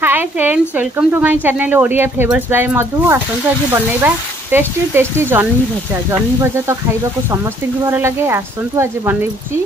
Hi friends, welcome to my channel Odia flavours by Madhu. आसतु आज बनैबा टेस्टी टेस्टी जह्नी भजा। जह्नी भजा तो खाइबा को समस्त की भल लगे। आसतु आज बनैछि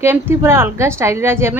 केमती पूरा अलग स्टाइल आज आम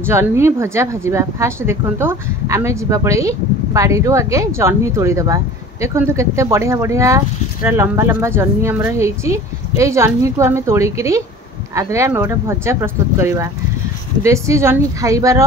जह्नी भजा भाजिबा। फास्ट देखंतु आमे जिबा पड़े बाड़ी रो आगे जह्नी तोड़ीदबा। देखंतु केते बढ़िया बढ़िया पूरा लंबा लंबा जह्नी हमर हेछि। एई जह्नी को आमे तोड़ीकरी आदरे आमे गोटे भजा प्रस्तुत करिबा। देसी जह्नी खाइबार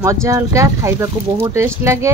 मजा अलग, खाइबा को बहुत टेस्ट लगे।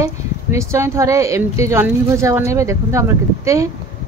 निश्चय थरे एमती जह्नी भजा बनइबे। देखो आम केते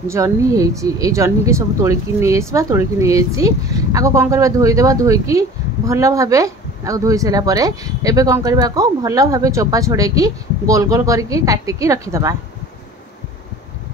जह्नी हेछि। ए जह्नी की सब तोड़िकी नहीं आसबा। तोड़िकी नहीं आसी आको कौन करबा, धोईदेबा। धोईकी भल भाबे आको धोई सारा परे एबे कौन करबा, को भल भाबे चोपा छोड़ेकी गोल गोल करके काटिकी रखिदबा।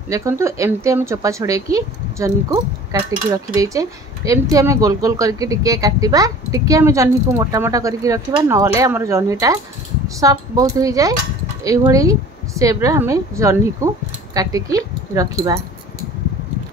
देखंतु एमती आम चोपा छोड़ेकी जह्नी को काटिकी रखी देइचे। एमती आम गोल गोल करके टिके काटिबा। टिके आम जह्नी को मोटा मोटा करके रखिबा, नहले हमर जह्नीटा सॉफ्ट बहुत हो जाए। एई भली शेप रे आम जह्नी को काटिकी रखिबा।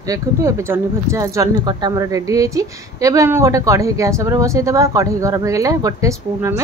देखंतु एबे जह्नी भजा जह्नी कटा हमर रेडी हेछि। एबे आम गोटे कढ़ई गैस पर बसई देबा। कढ़ई गरम हो गेले गोटे स्पून आम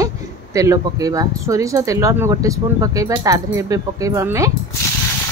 तेल पकेबा। सोरिष तेल आम गोटे स्पून पकेबा। तादरे एबे पकेबा आम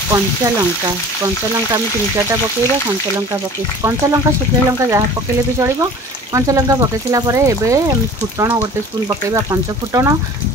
कंचा लंका। कंचा लंका आम 3-4टा पकेबा। कंचा लंका सुखी लंका जहाँ पकेले भी चलिबो। कंचा लंका पकई सारा परे एबे आम फुटण गोटे स्पून पकेबा, पंच फुटण।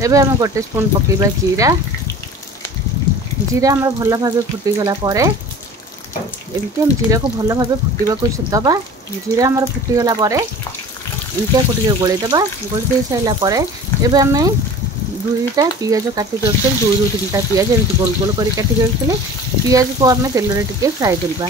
एबे आम गोटे स्पून पकेबा जीरा। जीरा आम भल भाबे फुटी गला परे एमती आम जीरा को भल भाबे फुटिबा को दबा। जीरा आम फुटी गला परे एमती को टिके गोळेई दबा। गोळेई दे साइला परे एबे आम 2टा पियाज काटिक रखते। 2 ରୁ 3टा पियाज एमती गोल गोल कर काटिक रखते। पियाज को आम तेल रे टिके फ्राए करबा।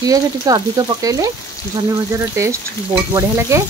पियाज टिके अधिक पकेले जह्नी भजार टेस्ट बहुत बढ़िया लगे।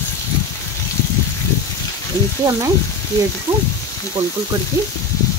एमती आम पियाज को गोल गोल करके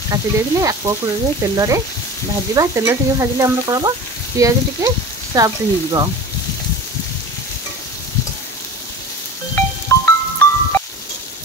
काटी देथिले। आको तेल रे भाजिबा। तेल टिके भाजिले हमर करबो पियाज टिके सॉफ्ट हो जिवो।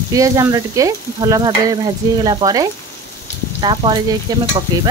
पियाज आम टिके भल भाबे भाजी गला परे तापर जाके आम पकेबा।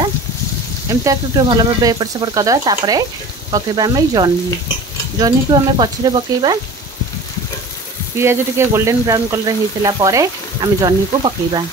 एमती टिके भल भाबे एपट सेपट करदबा। तापर पकेबा आम जह्नी। जह्नी को आम पछरे पकेबा। पियाज टिके गोल्डन ब्राउन कलर हो सारा परे आम जह्नी को पकेबा।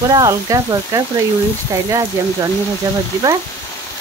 पूरा अलग प्रकार पूरा यूनिक स्टाइल आज आम जह्नी भजा भाजिबा।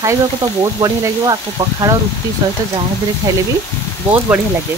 खाइबा को तो बहुत बढ़िया लगे। आपको पखाड़ रुटी सहित जहाँ भी खाइले भी बहुत बढ़िया लगे।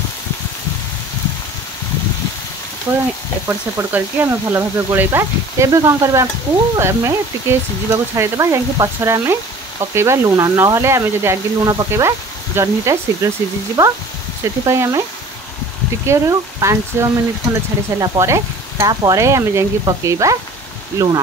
एपट सेपट करके आम भल भाव गोलेबा। एबे कौन करबा, आपको आम टिके सिझा को छाड़ीदेबा। जाकि पछरे आम पकेबा लुण। नहले आम जदि आगे लुण पकेबा जह्नीटा शीघ्र सिझीजिव। से आम टिके 5 मिनिट खंड छाड़ी सारा परे तापरे आम जाकि पकेबा लुण।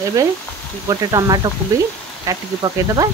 एबे गोटे टमाटो को भी काटिकी पकेदेबा।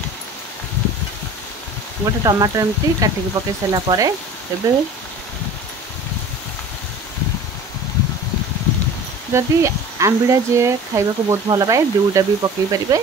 गोटे टमाटो एमती काटिकी पकई सारा परे एबे जदि आंबिड़ा जे खाइबा को बहुत भल पाए 2टा भी पकई पारिबे।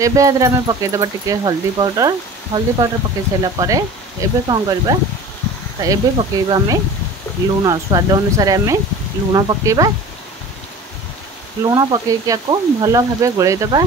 एबे आदरे आम पकईदेबा टिके हल्दी पाउडर पकई सारा परे एबे कौन करबा, एबे पकईबा आम लुण। स्वाद अनुसार आम लुण पकईबा। लुण पकईकी आको भल भाबे गोळेई दबा।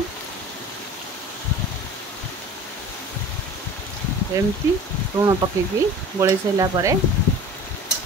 एमती लुण पकईकी गोळेई सारा परे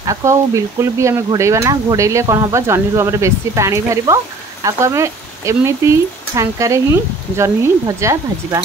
आको बिल्कुल भी आम घोड़ेबा ना। घोड़ेले कौन हम जह्नी रू बेसी पानी बाहर। आको आम एमती फांकार ही जह्नी भजा भाजिबा।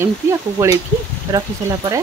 एमती आको गोलेकी रखी सारा परे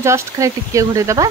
जस्ट खाली टिके घोड़े दबा।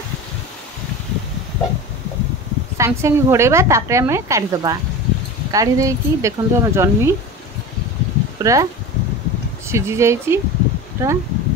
सांगे सांगे घोड़ेबा। तापर आम काढ़ीदबा। काढ़ी देकी देखंतु आम जह्नी पूरा सिझी जाइए। पूरा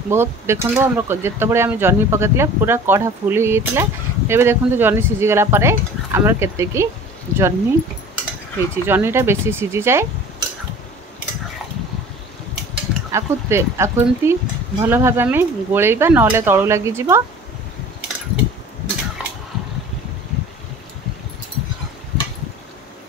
बहुत देखो आम जिते बड़े आम जह्नी पकईला पूरा कढ़ा फुल हो जाता। एबे देखो जह्नी सिझीगला आमर केते की जह्नी होती। जह्नीटा बेसी सिझी जाए। आको एमती भल भाव आम गोलेबा, नहले तलू लगिज।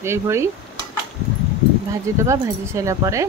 ये भाजीदबा। भाजी सारा परे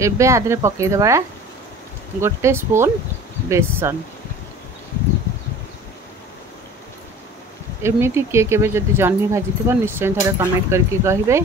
एबे आधे पकईदेबा गोटे स्पून बेसन। एमती किए केबे जदि जह्नी भाजी निश्चय थोड़ा कमेंट करके कहिबे।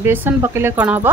बेसन पकेले कौन हम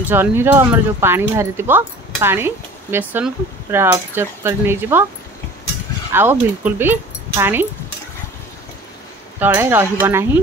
जह्नीर आमर जो पानी बाहरी पानी बेसन पूरा ऑब्जर्व कर नहीं जीवो आओ बिल्कुल भी पानी तले रहिबो नाही।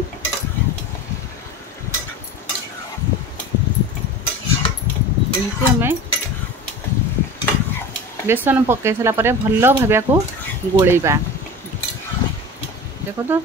एमती हमें बेसन पकई सारा पर भल भाव को गोलेबा। देखो तो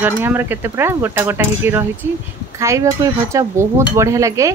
जह्नी हमर केते पूरा गोटा गोटा होगी रही खाइबा को भजा बहुत बढ़िया लगे।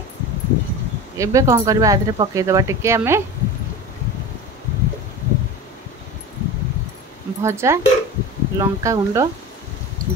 एबे कौन करबा आधरे पकईदेवा टिके आम भजा लंका गुंड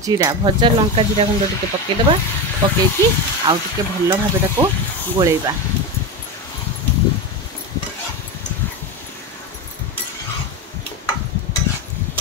जीरा भजा लंका जीरा गुंड टिके पकईदेवा पकईकी आउ टिके भल भाव ताको गोलेबा।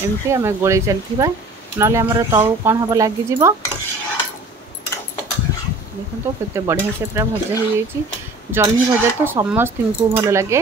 एमती आम गोले चलती नले आमर तौ कौन हम लगी देखो तो केते बढ़िया से पूरा भजा हो जाइए। जह्नी भजा तो समस्त को भल लगे।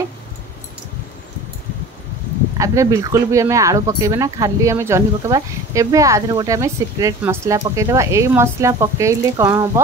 आधे बिल्कुल भी आम आलू पकेबे ना खाली आम जह्नी पकेबा। एबे आधे गोटे आम सिक्रेट मसला पकईदेवा। यही मसला पकईले कौन हम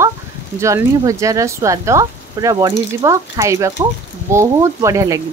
जह्नी भजार स्वाद पूरा बढ़ीज खाइबा को बहुत बढ़िया लगे।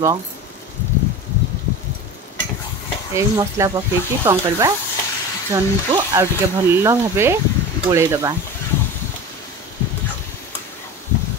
यही मसला पकईकी कौन करबा जह्नी को आउ टिके भल भाव गोलेदेवा।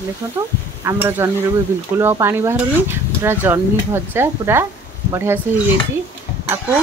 देखो तो आमर जह्नी भी बिल्कुल पानी बाहर पूरा जह्नी भजा पूरा बढ़िया से हो जाइए। आपको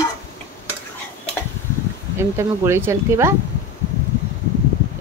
एमती आम गोले चलती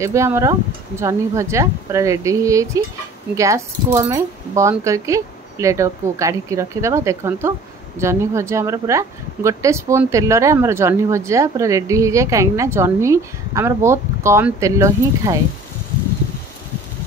एबे आमर जह्नी भजा पूरा रेडी हो जाइए। गैस को आम बंद करके प्लेट को काढ़ी रखीदे। देखो तो जह्नी भजा आमर पूरा गोटे स्पून तेल रे आमर जह्नी भजा पूरा रेडी हो जाए। कहीं जह्नी आमर बहुत कम तेल ही खाए।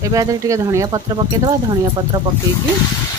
एबे आधे टिके धनिया पत्र पकईदेवा। धनिया पत्र पकईकी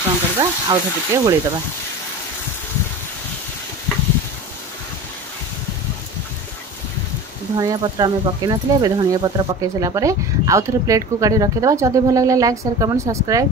कौन करबा आउ टिके गोलेदेवा। धनिया पत्र आम पकई नथिले। एबे धनिया पत्र पकई सारा आउ थे प्लेट को काढ़ी रखीदेवा। जदि भल लगे लाइक शेयर कमेंट सब्सक्राइब।